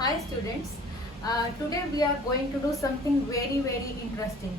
Hi students, today we are going to do something very interesting.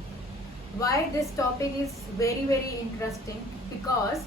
Why this topic is very interesting? Because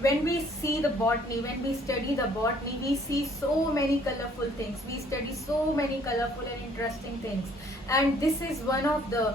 when we see the botany, when we study the botany, we see so many colorful things. We study so many colorful and interesting things, and this is one of the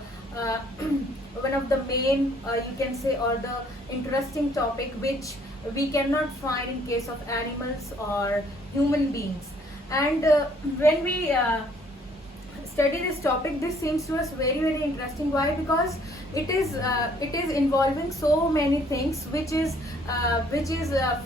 one of the main, you can say, or the interesting topic which we cannot find in case of animals or human beings. And when we study this topic, this seems to us very interesting. Why? Because it is involving so many things, which is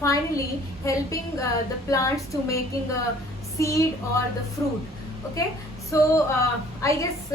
finally helping the plants to making a seed or the fruit. Okay, so I guess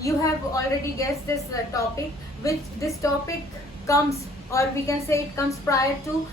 you have already guessed this topic, which this topic comes, or we can say it comes prior to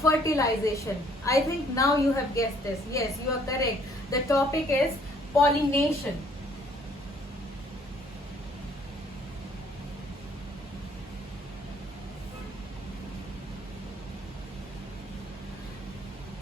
fertilization. I think now you have guessed this. Yes, you are correct. The topic is pollination.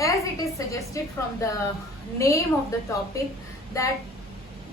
As it is suggested from the name of the topic, that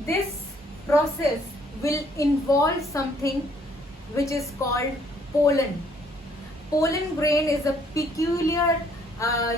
this process will involve something which is called pollen. Pollen grain is a peculiar,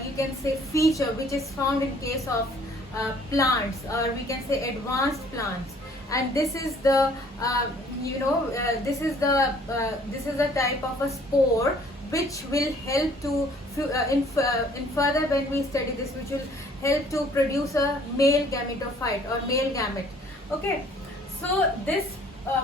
you can say, feature which is found in case of plants, or we can say advanced plants. And this is the this is a type of a spore which will help to in further, when we study this, which will help to produce a male gametophyte or male gamete. Okay, so this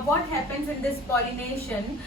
what happens in this pollination,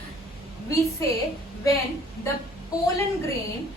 we say, when the pollen grain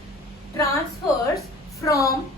transfers from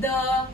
the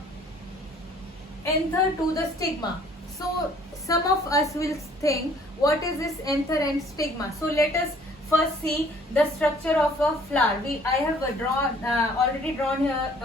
anther to the stigma. So some of us will think, what is this anther and stigma? So let us first see the structure of a flower. I have already drawn here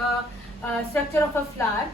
structure of a flower.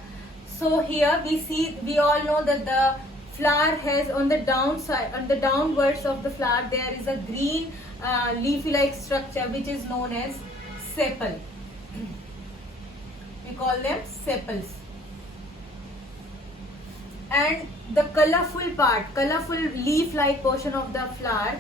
So here we all know that the flower has, on the downside, on the downwards of the flower, there is a green leafy like structure which is known as sepal. We call them sepals. And the colorful leaf like portion of the flower,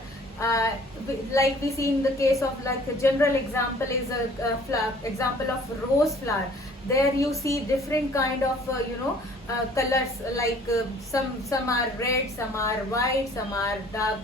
like we see in the case of, like, a general example is a flower, example of rose flower. There you see different kind of colors, like some are red, some are white, some are dark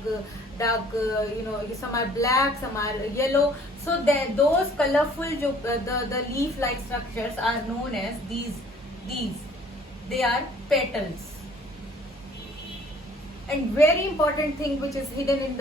some are black, some are yellow. So those colorful the leaf like structures are known as these they are petals. And very important thing which is hidden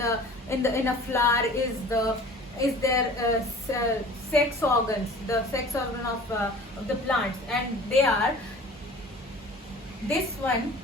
in a flower is their sex organs, the sex organ of the plants, and they are, this one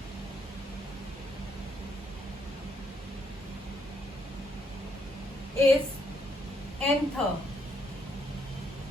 is anther,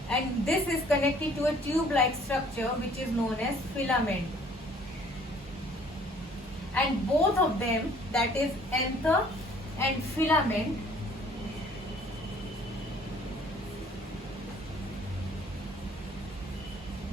and this is connected to a tube like structure which is known as filament. And both of them, that is anther and filament,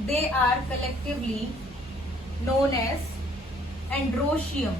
they are collectively known as androecium,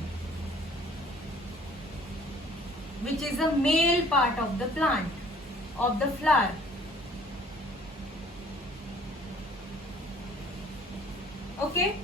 which is a male part of the plant, of the flower. Okay,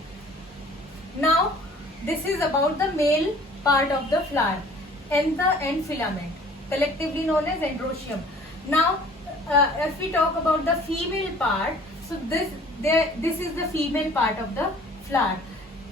now this is about the male part of the flower, anther and filament, collectively known as androecium. Now, if we talk about the female part, so this is the female part of the flower,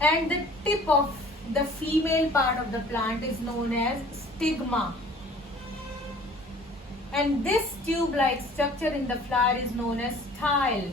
and the tip of the female part of the plant is known as stigma, and this tube-like structure in the flower is known as style,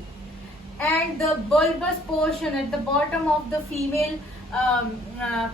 and the bulbous portion at the bottom of the female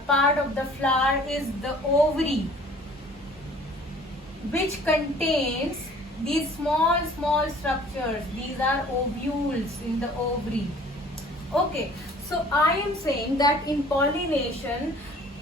part of the flower is the ovary, which contains these small structures. These are ovules in the ovary. Okay, so I am saying that in pollination,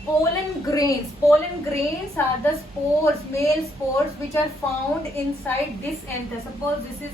pollen grains are the spores, male spores, which are found inside this anther. Suppose this is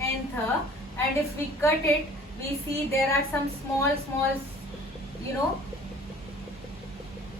anther, and if we cut it, we see there are some small you know,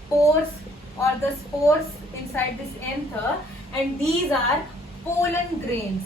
pores or the spores inside this anther, and these are pollen grains.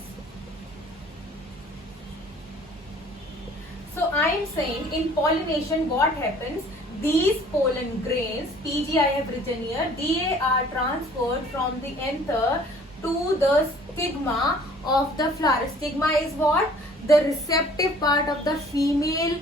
So I am saying in pollination what happens, these pollen grains, PG I have written here, they are transferred from the anther to the stigma of the flower. Stigma is what? The receptive part of the female,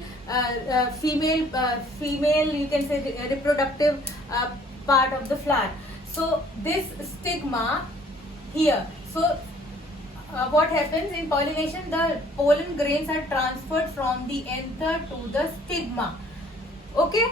female you can say reproductive part of the flower. So this stigma here. So what happens in pollination, the pollen grains are transferred from the anther to the stigma. Okay,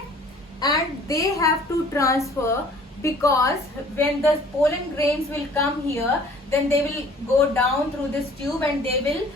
and they have to transfer because when the pollen grains will come here, then they will go down through this tube and they will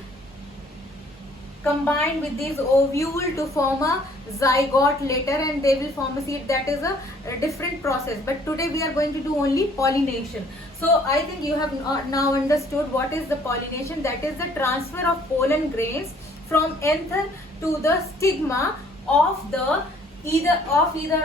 combine with these ovule to form a zygote later, and they will form a seed. That is a different process, but today we are going to do only pollination. So I think you have now understood what is the pollination. That is the transfer of pollen grains from anther to the stigma of the either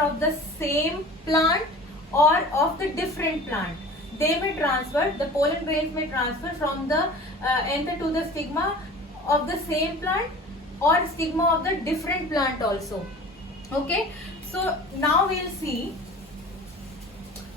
of the same plant or of the different plant. They may transfer, the pollen grains may transfer from the anther to the stigma of the same plant or stigma of the different plant also. Okay, so now we'll see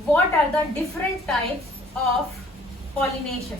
what are the different types of pollination.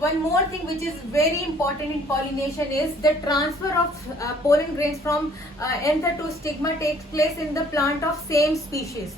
One more thing which is very important in pollination is the transfer of pollen grains from anther to stigma takes place in the plant of same species.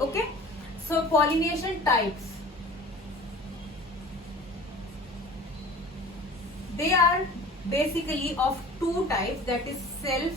Okay, so pollination types. They are basically of two types, that is self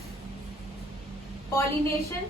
pollination,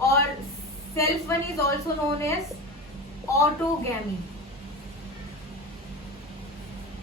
or self one is also known as autogamy,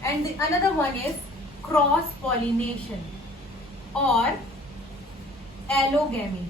and the another one is cross pollination or allogamy.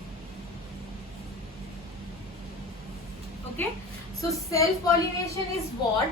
Okay, so self pollination is what,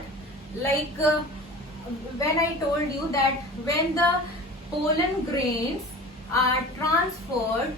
like when I told you that when the pollen grains are transferred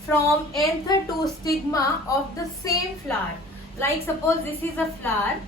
from anther to stigma of the same flower, like suppose this is a flower,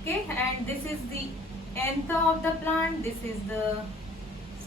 okay, and this is the anther of the plant, this is the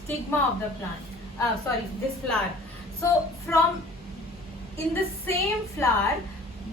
stigma of the plant, this flower. So from in the same flower,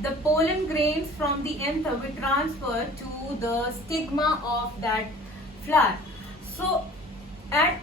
the pollen grains from the anther will transfer to the stigma of that flower. So at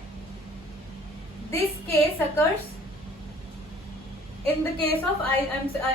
this case occurs in the case of I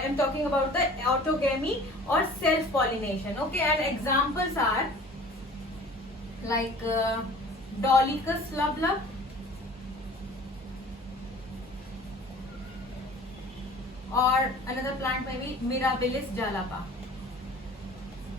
am talking about the autogamy or self pollination. Okay, and examples are like Dolichos lublub, or another plant may be Mirabilis jalapa.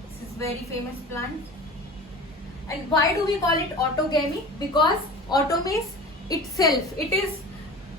This is very famous plant. And why do we call it autogamy? Because auto means itself. It is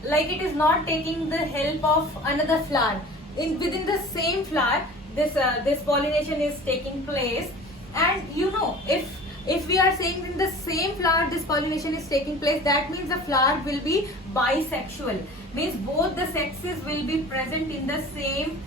like it is not taking the help of another flower. Within the same flower, this pollination is taking place. And you know, if we are saying in the same flower this pollination is taking place, that means the flower will be bisexual. Means both the sexes will be present in the same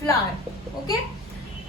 flower. Okay,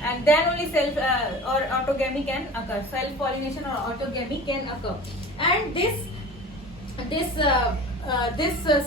and then only self or autogamy can occur. Self pollination or autogamy can occur. And this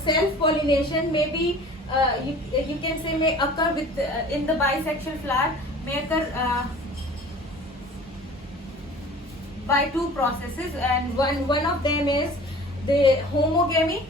self pollination may be you can say may occur with in the bisexual flower, may occur by two processes, and one of them is the homogamy,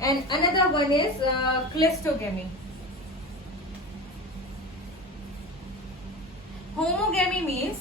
and another one is cleistogamy. Homogamy means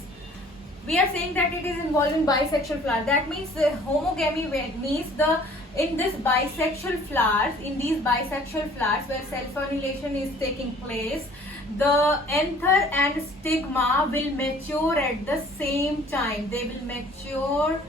we are saying that it is involving bisexual flower. That means homogamy means in these bisexual flowers where self-pollination is taking place, the anther and stigma will mature at the same time. They will mature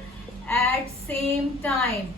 at same time.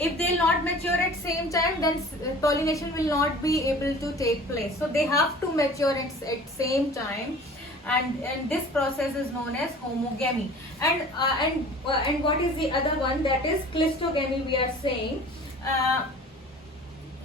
If they will not mature at same time, then pollination will not be able to take place. So they have to mature at same time, and this process is known as homogamy. And what is the other one? That is cleistogamy. We are saying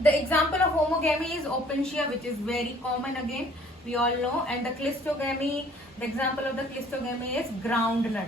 the example of homogamy is opentia, which is very common again, we all know. And the cleistogamy, the example of the cleistogamy is groundnut.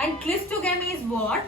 And cleistogamy is what?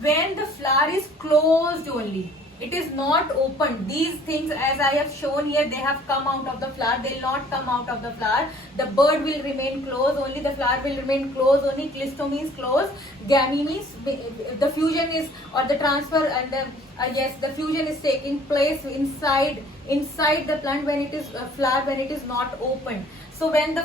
When the flower is closed only. It is not open. These things, as I have shown here, they have come out of the flower. They will not come out of the flower. The bud will remain closed only. The flower will remain closed only. Cleisto means closed. Gamy means the fusion is, or the transfer, and the fusion is taking place inside the plant when it is flower, when it is not open. So when the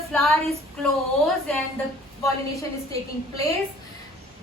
flower is closed and the pollination is taking place,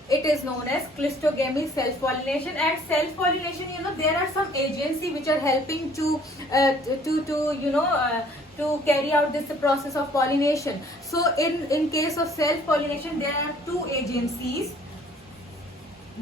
it is known as cleistogamy, self-pollination. And self-pollination, there are some agencies which are helping to carry out this process of pollination. So in case of self-pollination, there are two agencies.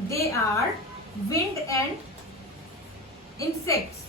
They are wind and insects.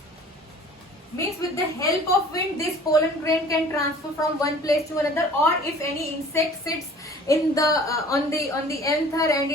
Means with the help of wind, this pollen grain can transfer from one place to another, or if any insect sits in the on the anther, and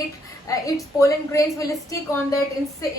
its pollen grains will stick on that insect,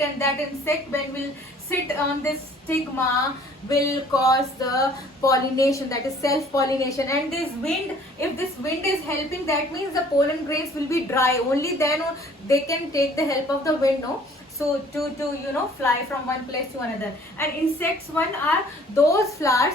and that insect, when will sit on this stigma, will cause the pollination, that is self-pollination. And this wind, if this wind is helping, that means the pollen grains will be dry. Only then they can take the help of the wind, no? So to fly from one place to another. And insects one are those flowers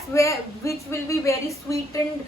which will be very sweetened,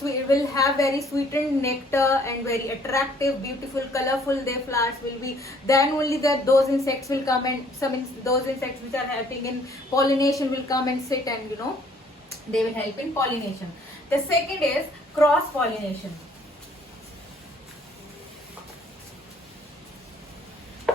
will have very sweetened nectar and very attractive, beautiful, colorful. Their flowers will be. Then only those insects will come, and those insects which are helping in pollination will come and sit, and they will help in pollination. The second is cross pollination.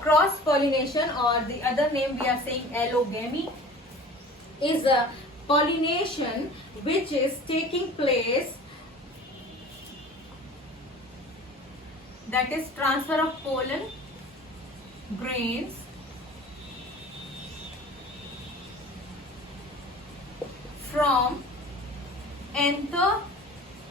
Cross pollination, or the other name we are saying allogamy, is a pollination which is taking place, that is transfer of pollen grains from anther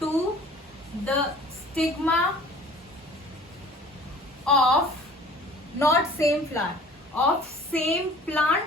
to the stigma of not same flower, of same plant,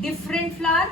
different flower,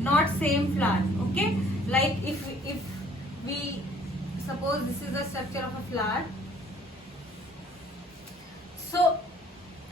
not same flower. Okay, like if we suppose this is the structure of a flower, so,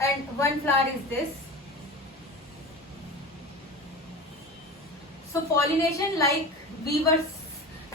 and one flower is this. So pollination, like we were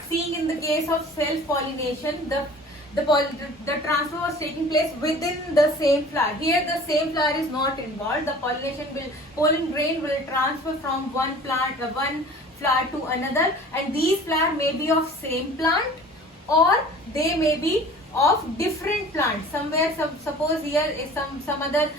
seeing in the case of self-pollination, the transfer was taking place within the same flower. Here the same flower is not involved. The pollen grain will transfer from one flower to another, and these flowers may be of same plant, or they may be of different plants. Somewhere, suppose here is some other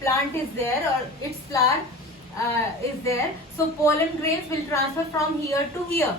plant is there, or its flower is there. So pollen grains will transfer from here to here.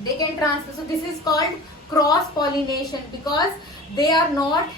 They can transfer. So this is called cross pollination, because they are not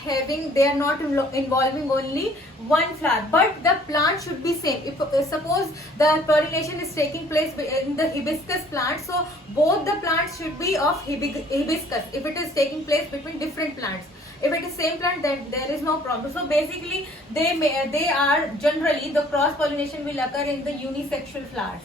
involving only one flower, but the plant should be same. If suppose the pollination is taking place in the hibiscus plant, so both the plants should be of hibiscus. If it is taking place between different plants, if it is same plant, then there is no problem. So basically, they are generally, the cross pollination will occur in the unisexual flowers.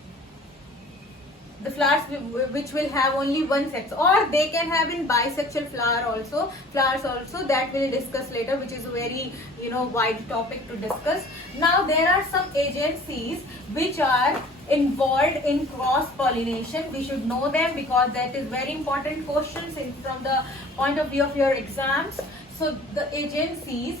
The flowers which will have only one sex, or they can have in bisexual flowers also, that we'll discuss later, which is a very wide topic to discuss. Now there are some agencies which are involved in cross pollination. We should know them, because that is very important questions from the point of view of your exams. So the agencies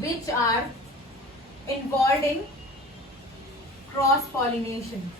which are involved in cross pollination.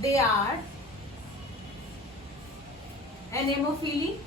They are anemophily,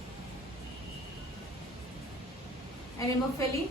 anemophily,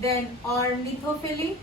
then ornithophily,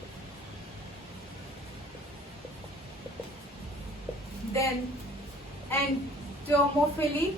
then entomophily,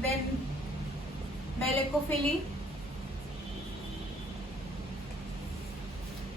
then melecophily,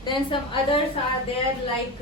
then some others are there like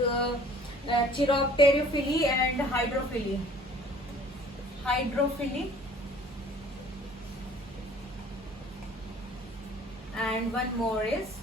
chiropterophily and hydrophily. And one more is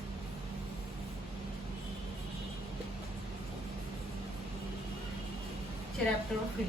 chiropterophily.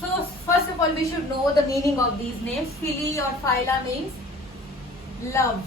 So first of all, we should know the meaning of these names. Phily or phyla means love.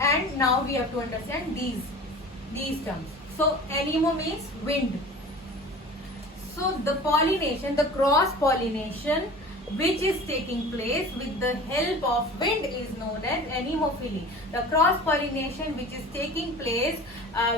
And now we have to understand these terms. So anemo means wind. So the pollination, the cross pollination which is taking place with the help of wind is known as anemophily. The cross pollination which is taking place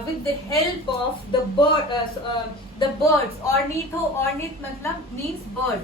with the help of the birds. Ornith matlab means bird.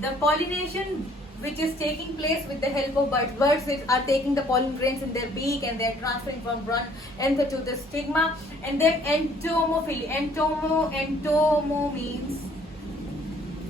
The pollination which is taking place with the help of birds. Birds are taking the pollen grains in their beak and they are transferring from one anther to the stigma. And then entomophily. Entomo means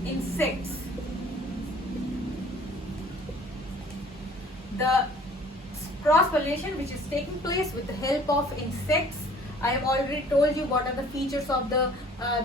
insects. The cross pollination which is taking place with the help of insects. I have already told you what are the features of the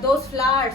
those flowers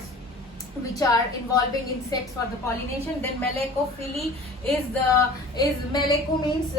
which are involving insects for the pollination. Then melecophily is meleco means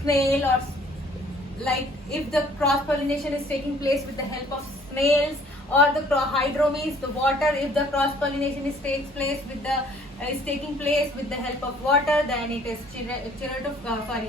snail, or like if the cross pollination is taking place with the help of snails, or the hydro means the water. If the cross pollination is taking place with the help of water, then it is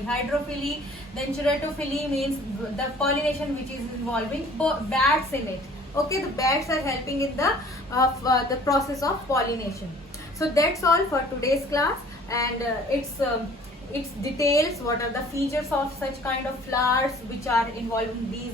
hydrophily. Then chiropterophily means the pollination which is involving bats in it. Okay, the bats are helping in the process of pollination. So that's all for today's class, and its details, what are the features of such kind of flowers which are involving these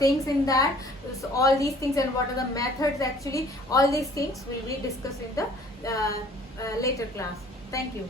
things in that. So all these things and what are the methods actually, all these things will be discussed in the later class. Thank you.